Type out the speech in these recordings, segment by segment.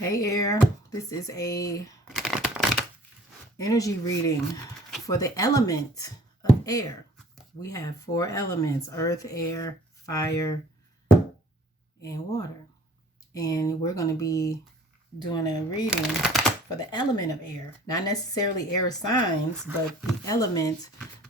Hey Air, this is a energy reading for the element of air. We have 4 elements: earth, air, fire, and water. And we're going to be doing a reading for the element of air. Not necessarily air signs, but the element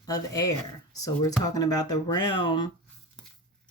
of air. So we're talking about the realm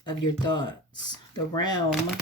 of your thoughts, the realm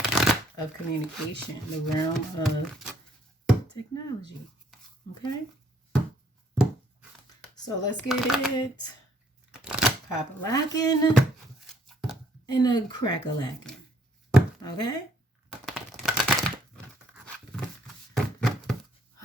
of communication, the realm of technology. Okay? So let's get it pop-a-lacking and a crack-a-lacking. Okay?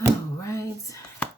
Alright.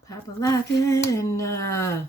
Pop-a-lacking and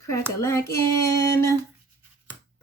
crack-a-lacking.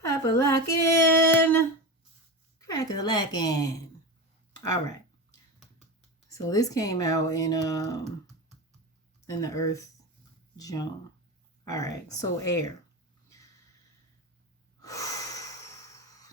Pop-a-lacking. Crack-a-lacking. Alright. So this came out in the earth zone. Alright, so air.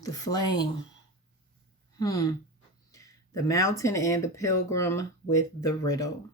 The flame. The mountain and the pilgrim with the riddle.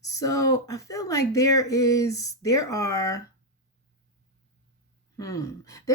So I feel like there's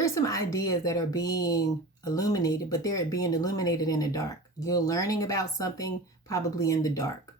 some ideas that are being illuminated, but they're being illuminated in the dark. You're learning about something probably in the dark.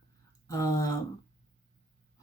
But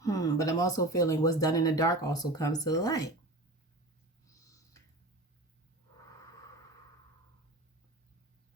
I'm also feeling what's done in the dark also comes to the light.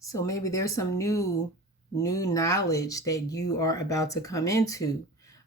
So maybe there's some new knowledge that you are about to come into.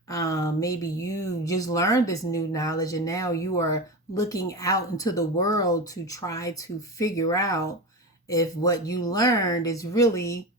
Maybe you just learned this new knowledge and now you are looking out into the world to try to figure out if what you learned is really,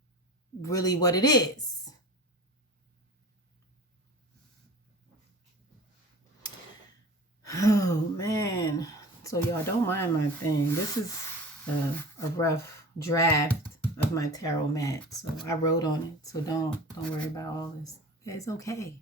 really what it is. Oh, man. So y'all don't mind my thing. This is a rough draft of my tarot mat. So I wrote on it. So don't worry about all this. Okay, it's okay.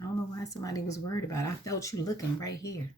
I don't know why somebody was worried about it. I felt you looking right here.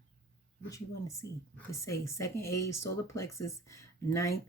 What you want to see? To say second age, solar plexus, 9th,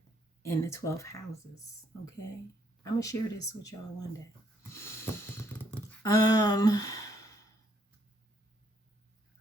and the 12th houses. Okay? I'm going to share this with y'all one day.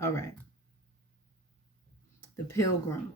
All right. The pilgrim.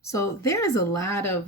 So there's a lot of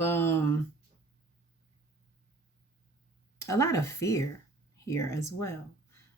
fear here as well.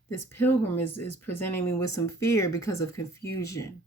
This pilgrim is presenting me with some fear because of confusion.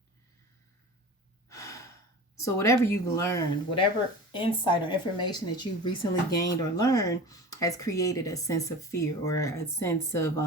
So whatever you've learned, whatever insight or information that you've recently gained or learned has created a sense of fear or a sense of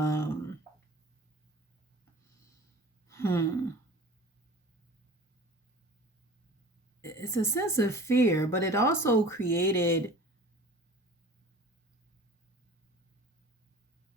it's a sense of fear, but it also created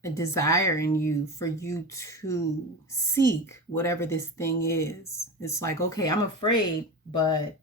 a desire in you for you to seek whatever this thing is. It's like, okay, I'm afraid, but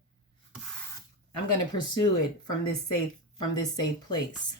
I'm going to pursue it from this safe place.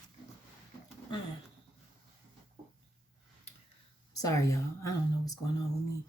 Sorry, y'all. I don't know what's going on with me.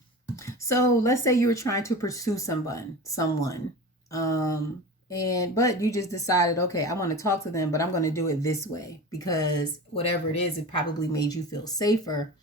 So let's say you were trying to pursue someone, but you just decided, okay, I want to talk to them, but I'm going to do it this way because whatever it is, it probably made you feel safer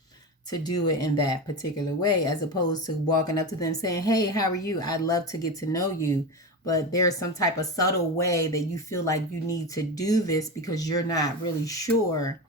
to do it in that particular way, as opposed to walking up to them saying, hey, how are you? I'd love to get to know you. But there's some type of subtle way that you feel like you need to do this because you're not really sure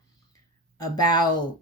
about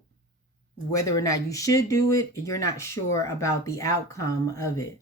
whether or not you should do it. You're not sure about the outcome of it.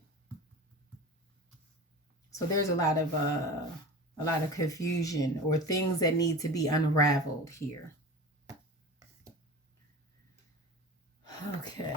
So there's a lot of confusion or things that need to be unraveled here. Okay.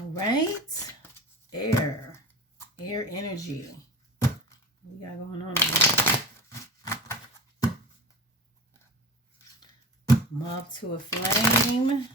All right. Air energy. What we got going on here? Moth to a flame.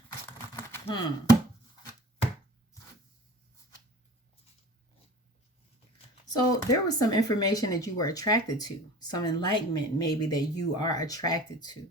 So there was some information that you were attracted to, some enlightenment maybe that you are attracted to.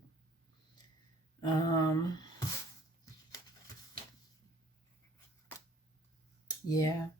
Yeah.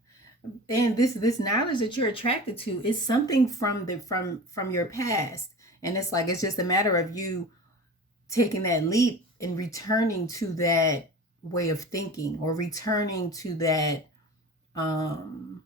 And this knowledge that you're attracted to is something from from your past. And it's like it's just a matter of you taking that leap and returning to that way of thinking, or returning to that um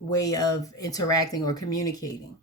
way of interacting or communicating.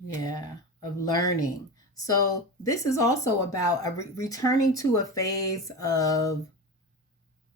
Yeah, of learning. So this is also about returning to a phase of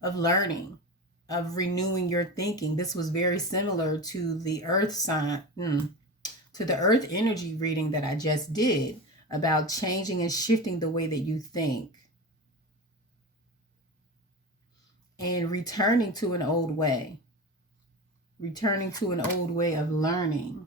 learning, of renewing your thinking. This was very similar to the earth sign, to the earth energy reading that I just did, about changing and shifting the way that you think and returning to an old way, returning to an old way of learning.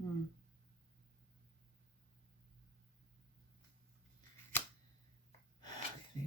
Hmm. Okay,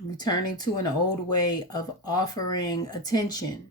returning to an old way of offering attention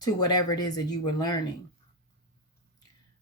to whatever it is that you were learning.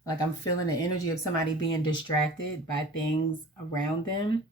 Like I'm feeling the energy of somebody being distracted by things around them.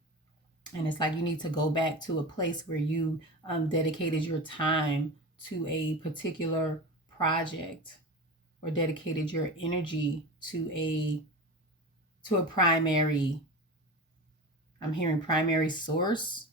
And it's like you need to go back to a place where you dedicated your time to a particular project, or dedicated your energy to a primary, I'm hearing primary source.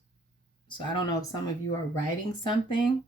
So I don't know if some of you are writing something.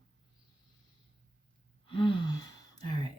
All right.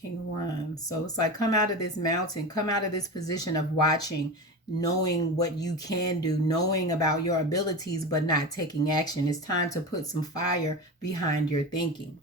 King of Wands. So it's like, come out of this mountain, come out of this position of watching, knowing what you can do, knowing about your abilities, but not taking action. It's time to put some fire behind your thinking.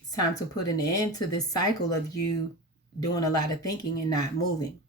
It's time to put an end to this cycle of you doing a lot of thinking and not moving.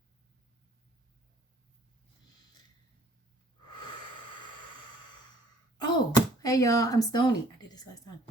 Oh, hey y'all, I'm Stony. I did this last time.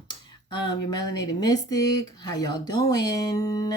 Your melanated mystic, how y'all doing?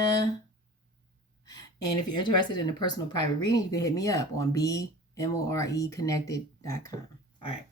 And if you're interested in a personal private reading, you can hit me up on bmoreconnected.com. All right.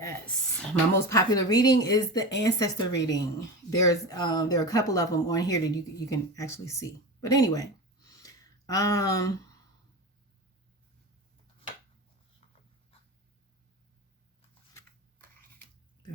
Yes, my most popular reading is the ancestor reading. There are a couple of them on here that you can actually see. But anyway, the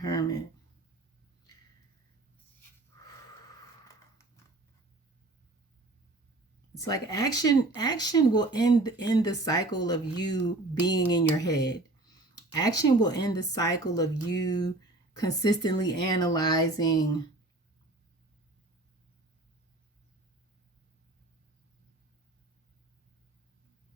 Hermit. It's like action will end the cycle of you being in your head. Action will end the cycle of you consistently analyzing.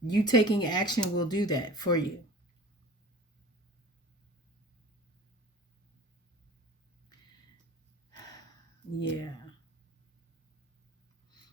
You taking action will do that for you. Yeah.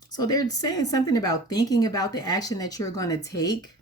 So they're saying something about thinking about the action that you're going to take.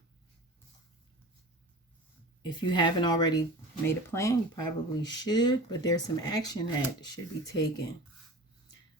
If you haven't already made a plan, you probably should, but there's some action that should be taken.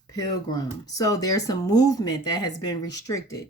Pilgrim. So there's some movement that has been restricted.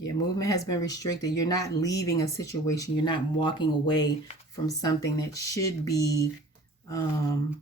Yeah, movement has been restricted. You're not leaving a situation. You're not walking away from something that should be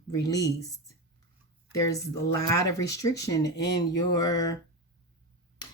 released. There's a lot of restriction in your,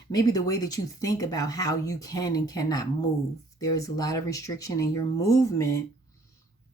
maybe the way that you think about how you can and cannot move. There's a lot of restriction in your movement.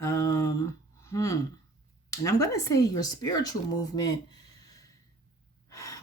And I'm going to say your spiritual movement,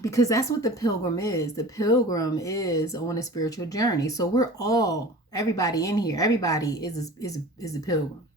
because that's what the pilgrim is. The pilgrim is on a spiritual journey. So we're all, everybody in here, everybody is a pilgrim.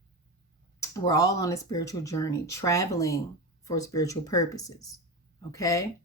We're all on a spiritual journey, traveling for spiritual purposes. Okay?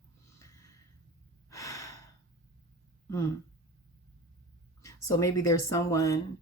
So maybe there's someone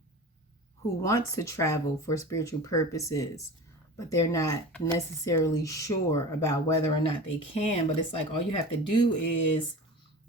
who wants to travel for spiritual purposes, but they're not necessarily sure about whether or not they can. But it's like all you have to do is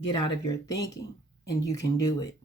get out of your thinking, and you can do it.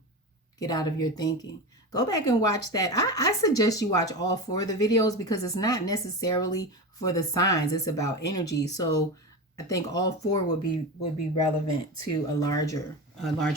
Get out of your thinking. Go back and watch that. I suggest you watch all 4 of the videos because it's not necessarily for the signs. It's about energy. So I think all 4 would be relevant to a larger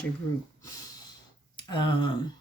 group. Well,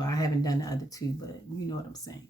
I haven't done the other 2, but you know what I'm saying.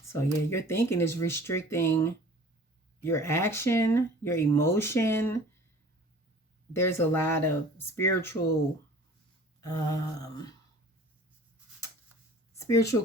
So yeah, your thinking is restricting your action, your emotion. There's a lot of spiritual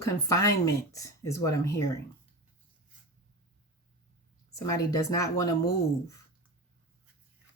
confinement is what I'm hearing. Somebody does not want to move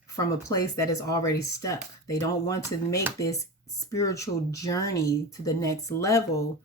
from a place that is already stuck. They don't want to make this spiritual journey to the next level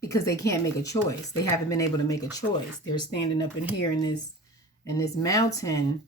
because they can't make a choice. They haven't been able to make a choice. They're standing up in here in this mountain,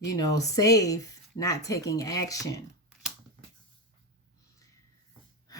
you know, safe, not taking action.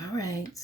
All right.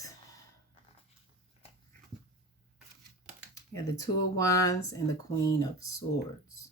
Yeah, the 2 of Wands and the Queen of Swords.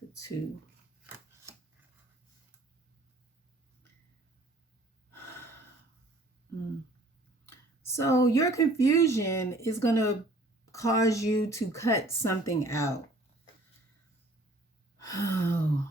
The 2. So your confusion is going to cause you to cut something out. Oh.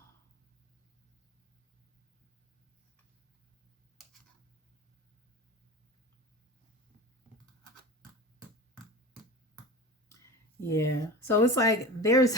Yeah. So it's like there's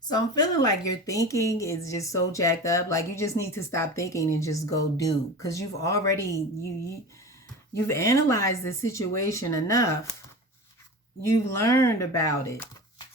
so I'm feeling like your thinking is just so jacked up. Like you just need to stop thinking and just go do. Because you've already you've analyzed the situation enough. You've learned about it.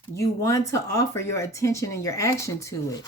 You want to offer your attention and your action to it.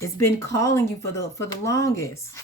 It's been calling you for the longest.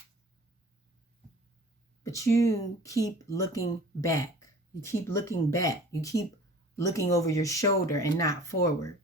But you keep looking back. You keep looking back. You keep looking over your shoulder and not forward.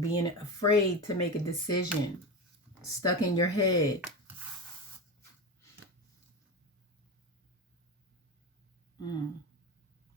Being afraid to make a decision. Stuck in your head.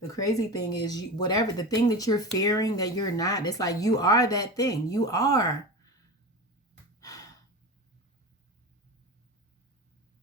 The crazy thing is, whatever the thing that you're fearing that you're not, it's like you are that thing. You are.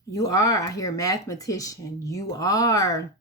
You are, I hear mathematician. You are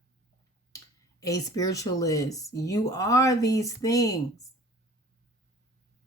a spiritualist. You are these things.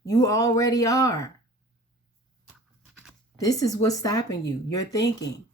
You already are. This is what's stopping you. You're thinking.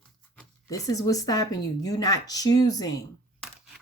This is what's stopping you. You not choosing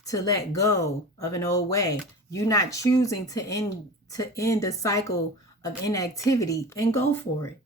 to let go of an old way. You not choosing to end a cycle of inactivity and go for it.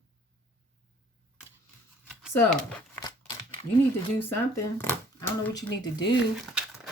So you need to do something. I don't know what you need to do,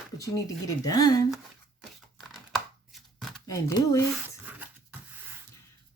but you need to get it done and do it.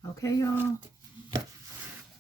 Okay, y'all.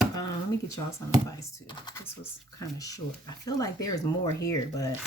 Let me get y'all some advice too. This was kind of short. I feel like there's more here, but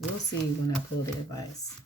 we'll see when I pull the advice.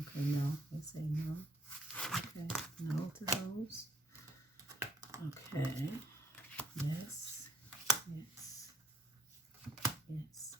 Okay, no. They say no. Okay, no to those. Okay. Yes. Yes. Yes.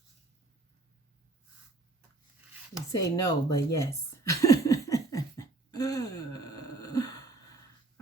We say no, but yes.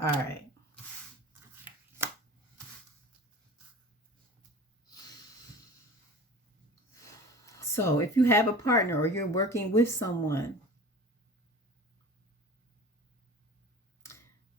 All right. So if you have a partner or you're working with someone,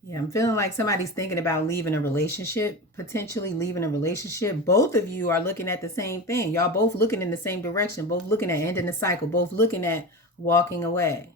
yeah, I'm feeling like somebody's thinking about leaving a relationship, potentially leaving a relationship. Both of you are looking at the same thing. Y'all both looking in the same direction, both looking at ending the cycle, both looking at walking away.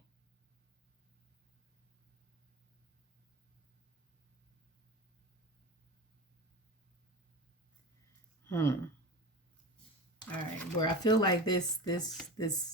All right, where I feel like this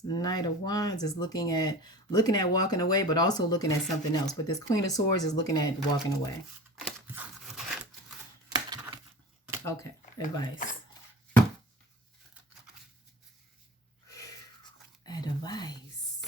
Knight of Wands is looking at walking away, but also looking at something else. But this Queen of Swords is looking at walking away. Okay, advice. Advice.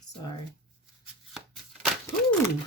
Sorry. Ooh.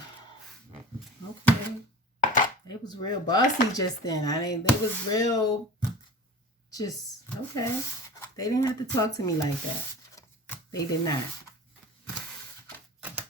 Okay. It was was real bossy just then. I mean, they was real just, okay. They didn't have to talk to me like that. They did not.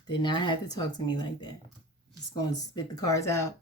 Did not have to talk to me like that. Just going to spit the cards out.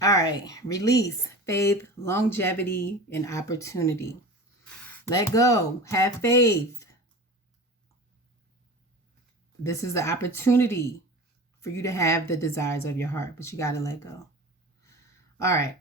All right. Release, faith, longevity, and opportunity. Let go. Have faith. This is the opportunity for you to have the desires of your heart, but you got to let go. All right.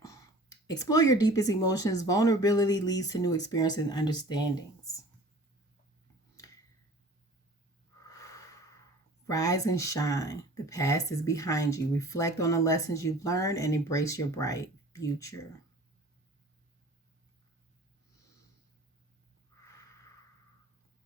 Explore your deepest emotions. Vulnerability leads to new experiences and understandings. Rise and shine. The past is behind you. Reflect on the lessons you've learned and embrace your bright future.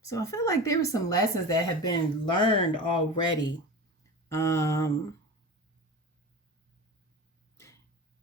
So I feel like there were some lessons that have been learned already.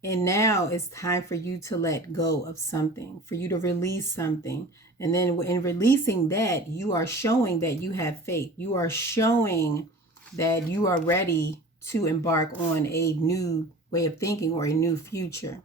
And now it's time for you to let go of something, for you to release something. And then in releasing that, you are showing that you have faith. You are showing that you are ready to embark on a new way of thinking or a new future.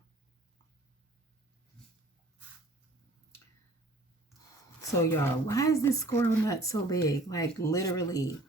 So y'all, why is this squirrel nut so big? Like literally.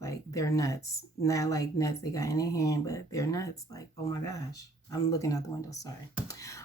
Like they're nuts. Not like nuts they got in their hand, but they're nuts. Like, oh my gosh. I'm looking out the window, sorry.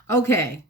Okay.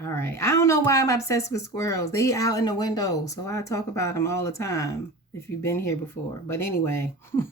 All right. I don't know why I'm obsessed with squirrels. They out in the window, so I talk about them all the time if you've been here before. But anyway. All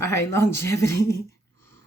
right, longevity.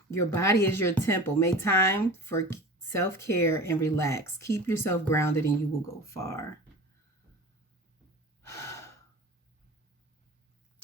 Your body is your temple. Make time for self-care and relax. Keep yourself grounded and you will go far.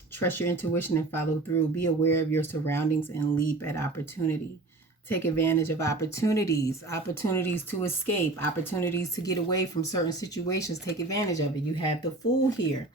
Trust your intuition and follow through. Be aware of your surroundings and leap at opportunity. Take advantage of opportunities to escape, opportunities to get away from certain situations. Take advantage of it. You have the Fool here.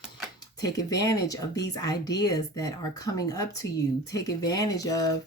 Take advantage of these ideas that are coming up to you. Take advantage of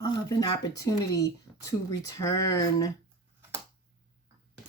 an opportunity to return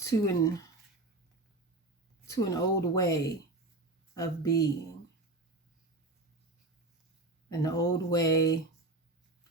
to an old way of being. An old way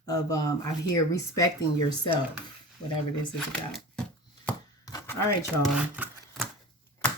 of, out here respecting yourself, whatever this is about. All right, y'all.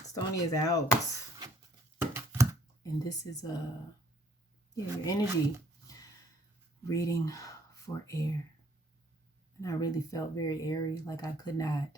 Stony is out. And this is your energy reading for air. And I really felt very airy, like I could not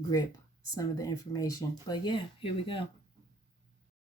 grip some of the information. But yeah, here we go.